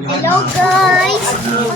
inyong Hello guys!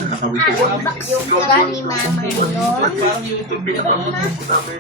nakawitness. Unbox ka ni Mama Lon. Parang YouTube yan, ano?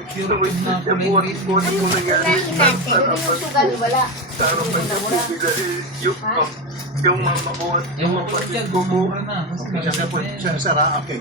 YouTube na kumikrit mo. Unahin natin. Sugal wala. Yung mamabuhat. Yung mapot yan, gumura na. Okay, siya po, sir, okay.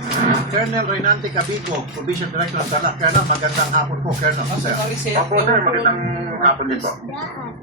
Colonel Reynante Cabico, Provincial Director ng Tarlac. Colonel, magandang hapon po, Colonel. Kasi Sir. kariset. Opo sir, magandang hapon din po.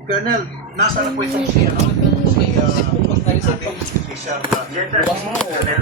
Colonel, nasa na po itong si, ano? Si Sir, Yes sir. Colonel.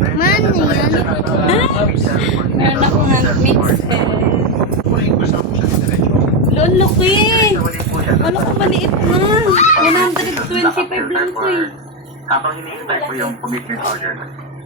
Mano yan? Meron akong handmix eh. kunin ko sa po siya diretso. Lolo ko eh. Ulit po siya. Wala ko maliit na. 125 lang ko eh. Habang hinihintay po yung commitment order.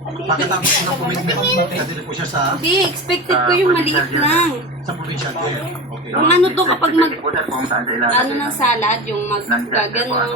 Pagkatapos po ng commitment, nadili po siya sa Hindi, expected ko yung maliit lang. provincial jail. Okay. Ang ano to kapag mag, Po sir, kung saan sa ilalagay ano ng salad, yung magkaganon.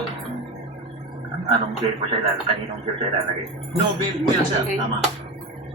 Anong jail po siya ilalagay? Kaninong jail siya ilalagay? No bill po yan, sir. Tama.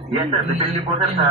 Yes sir, depende po sir sa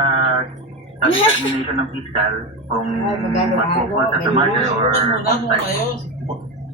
determination ng fiscal kung mag-focus sa murder or Ano homicide. kayo?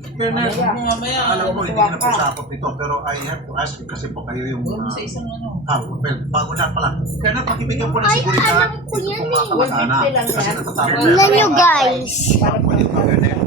Colonel, Kung mamaya, alam ko hindi na po sakop ito, pero I have to ask you kasi po kayo yung doon sa isang ano. well, bago na pala. Colonel, pakibigyan po ng seguridad. alam ko yan Itong mga kamag-anak. Kasi natatakot. Tingnan nyo guys. Pwede po, Colonel.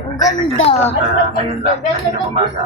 Ang ganda. Ngayon lang, kanina umaga.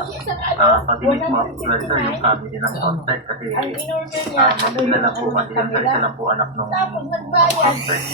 Pabilis mo, sir, yung family ng contact kasi mag-ina lang po kasi yung isa lang po anak nung contact.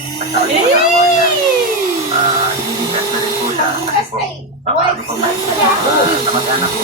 At iniligtas na rin po siya kasi po, paano po may sa mag-anak po.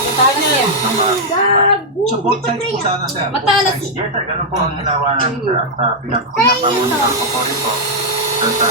So, both sides po sana, sir. Matalas. Yes sir, ganun po ang ginawa ng pinapamunan ko po rin po doon sa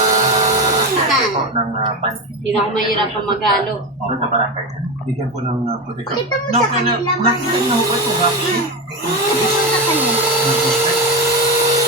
siyempre po ng pansin. Hindi na ako mahirap pa magalo. Doon sa barangay. Bigyan po ng protection. Kita mo No, sa Colonel, kanila, nakita niyo ba ito, Rocky? Sa kanila.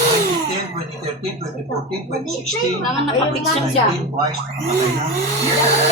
2010, 2013, 2014, 2016, Kailangan nakapicture siya. 2019, twice, namatay na. Yes sir,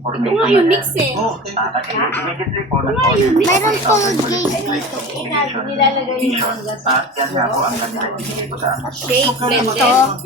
Ito nga yung mix eh. Oh, thank you. At immediately po, Meron pong gate dito. at yan nga po ang kanilang binigay ko sa Shake, blended.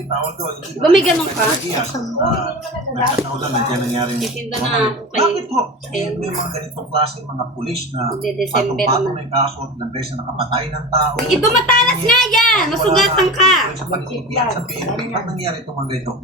Di ba may ganun ka? Nagkataon na nandiyan nangyari. Titinda na ako kayo. Bakit po? May mga ganitong klase mga pulis na Hindi, December patong-patong naman. may kaso at ng beses na nakapatay ng tao. Ito matalas nga yan! Masugatan ka! Sa panitipian sa PNP, ba't nangyari itong mga ganitong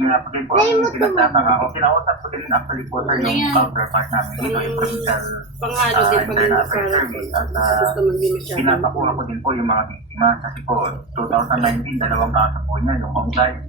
pinapagay po ang pinagtataka o kinausap ko din actually po sir yung counterpart namin dito yung provincial Pangalo din pag internal affairs service at gusto mo hindi masyado. pinapakura ko din po yung mga biktima kasi po 2019 dalawang kaso po niya yung homicide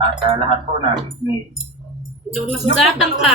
at lahat po na dismiss. Doon masugatan ka.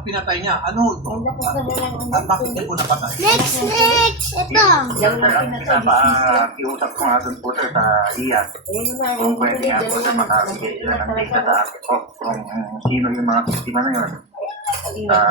Pinatay niya. Ano ito? At bakit niya po napatay? Next! Ito. Yes sir, at pinapakiusap ko nga doon po sir sa IAS kung pwede nga po sir makabigay sila ng data sa akin po kung sino yung mga biktima na yun.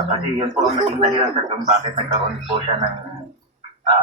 Kasi yun po ang naging dahilan sir kung bakit nagkaroon po siya ng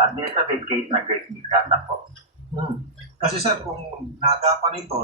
administrative case na great misconduct po. Kasi sir, kung naagapan ito,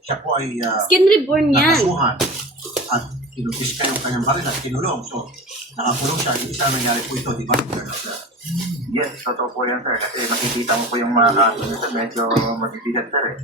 siya po ay Skin reborn yan. nakasuhan at kinumpis yung kanyang baril at kinulong. So, nakakulong siya. Hindi siya nangyari po ito, di ba? Yes, totoo po yan sir. Kasi makikita mo po yung mga kaso nito medyo mabibigat sir eh.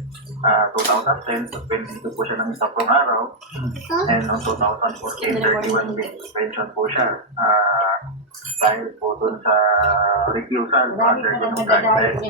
2010, suspended po siya ng isang araw. And noong 2014, 31 days suspension po siya. Dahil po dun sa refusal under yung guidelines.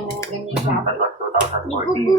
That was 2014.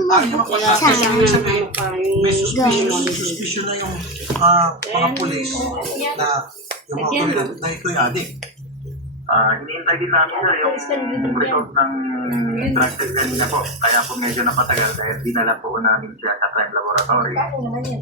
Ay, yung Kailangan sabihin, pa may suspicion na yung mga pulis na yung mga pulis na ito'y adik. Hinihintay din namin sir yung result ng drug test kanina po. Kaya po medyo napatagal dahil dinala po namin siya sa crime laboratory.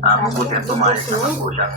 Mabuti at pumayag naman po siyang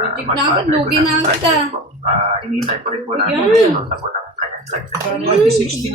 Pitik na agad, lugi na agad ah. Hinihintay po rin po namin Yan. yung result po ng kanyang drug test.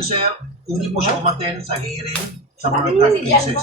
2016, sir, hindi po siya umaten sa hearing sa mga drug cases. Yes sir,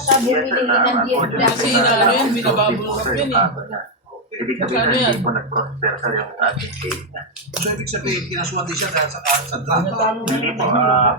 Kasi inaano yan, binababulok yan eh. Ibig sabihin na hindi po nag-prosper sir yung ating case niya. So, ibig sabihin, kinasuhan din siya dahil sa drug. Hindi po,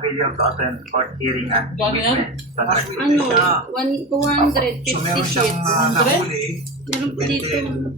failure to attend court hearing at witness. Sa drug test. Ano? So, meron 250 siyang sheets. nahuli, Meron po dito.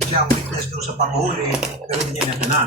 siya ang witness doon sa panghuli, pero hindi niya natanan.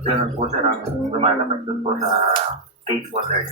Ganun po sir ang lumalabas doon po sa case order.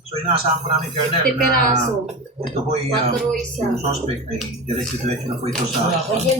So, inaasahan po namin, Colonel, 50 peraso. ito po ay 4 isa. yung suspect ay diretso na po ito sa po ito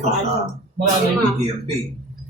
sa Marami. PDMP.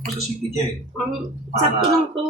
o sa CTJ. Sakto lang to.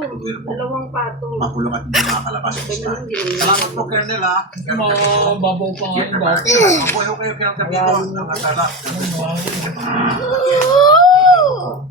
Dalawang patong. Makulong at hindi makakalabas sa stand. Salamat po, Colonel, ha? Babaw pa nga yung dati. Mabuhay ko kayo kailang gabi ko. Namatala.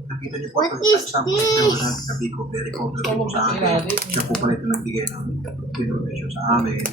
Nakita niyo po What ito is sa this? gabi ko. Very covered po sa amin. Siya po pala ito nagbigay ng information sa amin.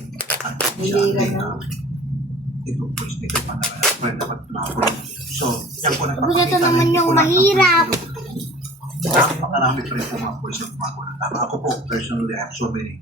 At siya ang ito po is ito pa na dapat nakakulong. So, yan po Ito naman yung mahirap. Makarami pa rin po mga pulis yung kumakulang. Ako po, personally, I have so many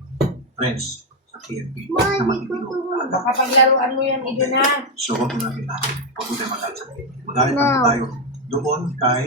friends sa PNP na matitino. Kapaglaruan mo yan, Ido na. So, huwag mo natin natin. Huwag mo tayo magalit sa PNP. Magalit naman tayo doon kay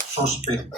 suspect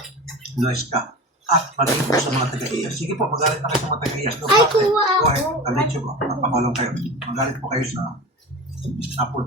Nuesca at magiging po sa mga taga-iyas. Sige po, magalit na kayo sa mga taga-iyas. Ay, kuha ako. Kalit ko, napakulong kayo. Magalit po kayo sa Apple.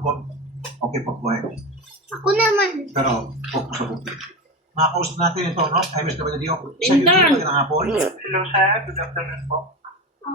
Okay po po eh. Ako naman. Pero, focus sa bukid. Makakausap natin ito, no? Ay, Mr. Benedict. Intern. Sa hapon. Hello, sir. Good afternoon po.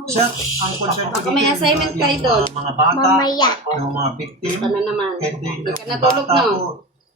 Sir, ang concern ko Ako may assignment yung kayo doon. mga bata, Mamaya. yung mga victim, Ano naman? and then Hindi ka yung natulog, bata no? po,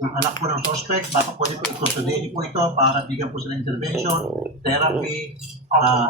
yung anak po ng suspect, baka pwede po itusudihin po ito para bigyan po sila intervention, therapy,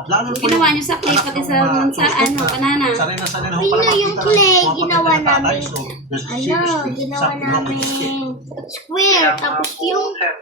lalo po Ginawa niyo sa clay, anak pati ng sa mga mansaan, suspect no, na banana. sanay na sanay na Ayun pala na yung makita clay, ng mga ginawa kapatid na tatay. namin. So, there's Ano, seriously ginawa something wrong with this kid. namin square. Tapos yung, Sir,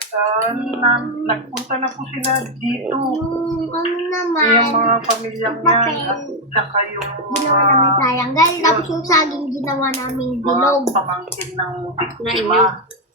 nagpunta na po sila dito. ano Yung naman, mga pamilyang yan at saka yung ginawa namin triangle. Tapos yung saging ginawa namin bilog. mga pamangkin ng Na inyo. biktima.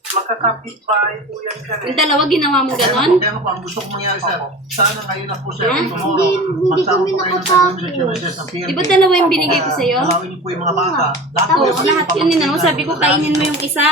Magkakapit-bahay po yan, sir. Yung dalawa ginawa mo Kaya ganon? nga po, ang gusto kong mangyari, sir, sana ngayon na po, sir, Ha? tomorrow, Hindi magsama kami po kayo ng nakatapos. sa services ng PNP. Di ba dalawa yung binigay ko sa'yo? Dalawin niyo po yung mga bata. Oo, lahat yun din. Ano, sabi ko, kainin mo yung isa.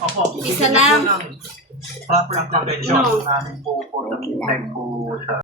Opo, Isa bigyan lang. po ng proper intervention. No. Namin po po sa time po sa